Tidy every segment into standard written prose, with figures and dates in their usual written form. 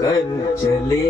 कर चले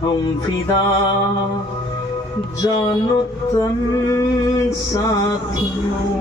हम फिदा जानो तन साथियों,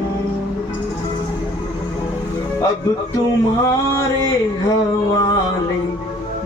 अब तुम्हारे हवाले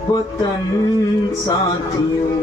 वतन साथियों।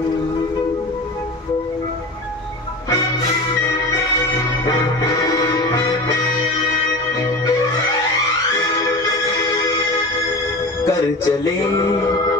कर चले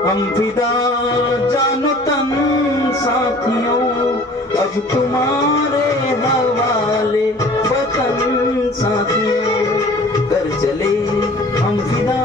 हम फिदा जानो तन साथियों, अब तुम्हारे हवाले वतन साथियों। कर चले हम फिदा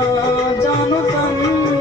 जानो तन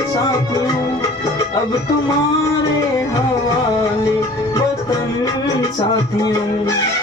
साथियों, अब तुम्हारे हवाले वतन साथियों।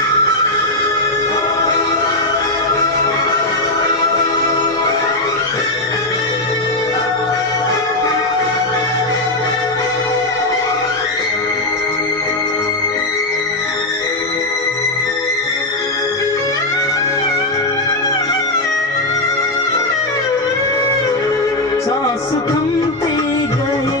सांस थमती गई,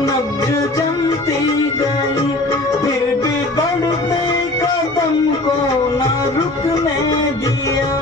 नब्ज जमती गई, फिर भी बढ़ते कदम को ना रुकने दिया।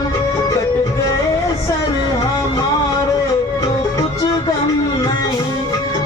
कट गए सर हमारे तो कुछ गम नहीं,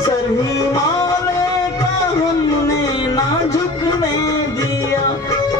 सर हिमालय का हमने ना झुकने दिया।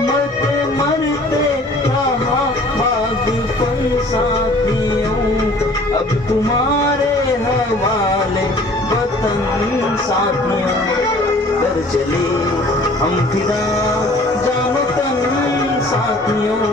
मरते मरते रहा बागपन साथियों, अब तुम्हारे हवाले वतन साथियों। कर चले हम फिदा जानो तन साथियों,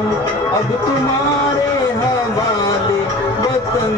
अब तुम्हारे हवाले वतन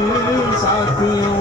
साथियों।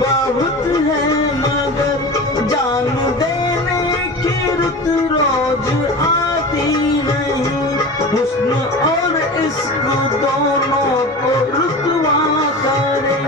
बहुत है मगर जान देने की रुत रोज आती नहीं। हुस्न और इश्क दोनों को रुतवा करे,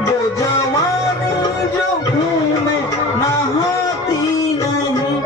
वो जवानी जो घूमे नहाती नहीं।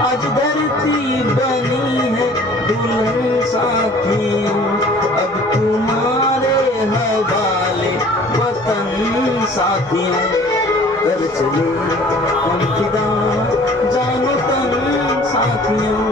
आज धरती बनी है दुल्हन साथियों, अब तुम्हारे हवाले वतन साथियों। कर चले हम फिदा जानो तन साथियों,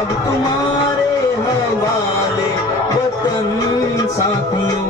अब तुम्हारे हवाले वतन साथियों।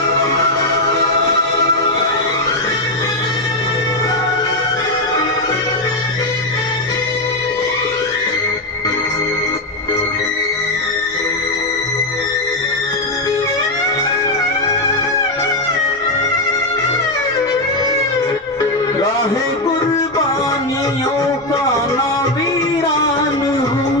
राहे कुर्बानियों का ना वीरान हूँ,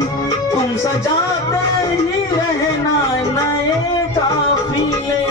तुम सजाते ही रहना नए काफिले।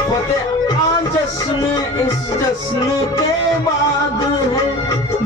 फतेह आ जश्न इस जश्न के बाद है,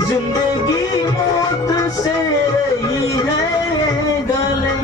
जिंदगी मौत से रही है गले।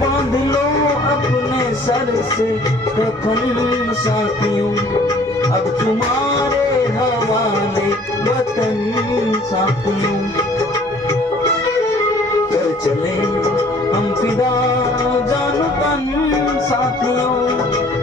बांध लो अपने सर से कफन साथियों, अब तुम्हारे हवाले वतन साथियों। कर चले हम फिदा जानो तन साथियों,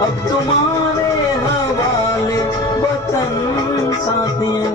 अब तुम्हारे हवाले वतन साथियों।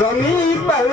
जमीन पर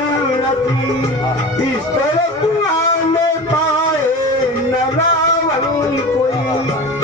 इस तरफ आने पाए न रावण कोई।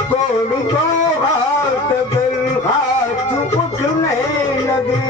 तोड़ को हाथ दिल हाथ उठने लगे,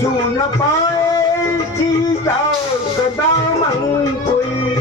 छू न पाए सीता का दामन कोई।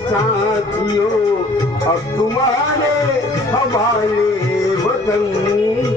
साथियों अब तुम्हारे हवाले वतन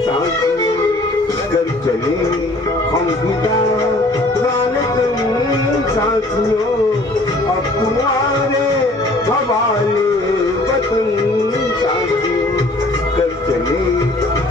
साथियों कर चले हम पिता जानतन साथियों अब तुम्हारे हवाले वतन साथियों कर चले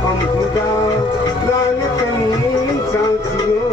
हम पिता जानतन साथियों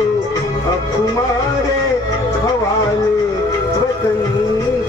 अब तुम्हारे हवाले वतन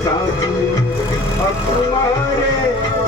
साथियों अब तुम्हारे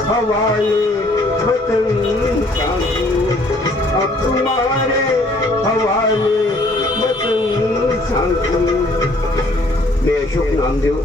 हवाले वतन साथियों अब तुम्हारे हवाले वतन साथियों। मैं Ashok Namdev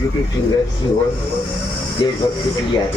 YouTube singer singer देशभक्ति के लिए आए।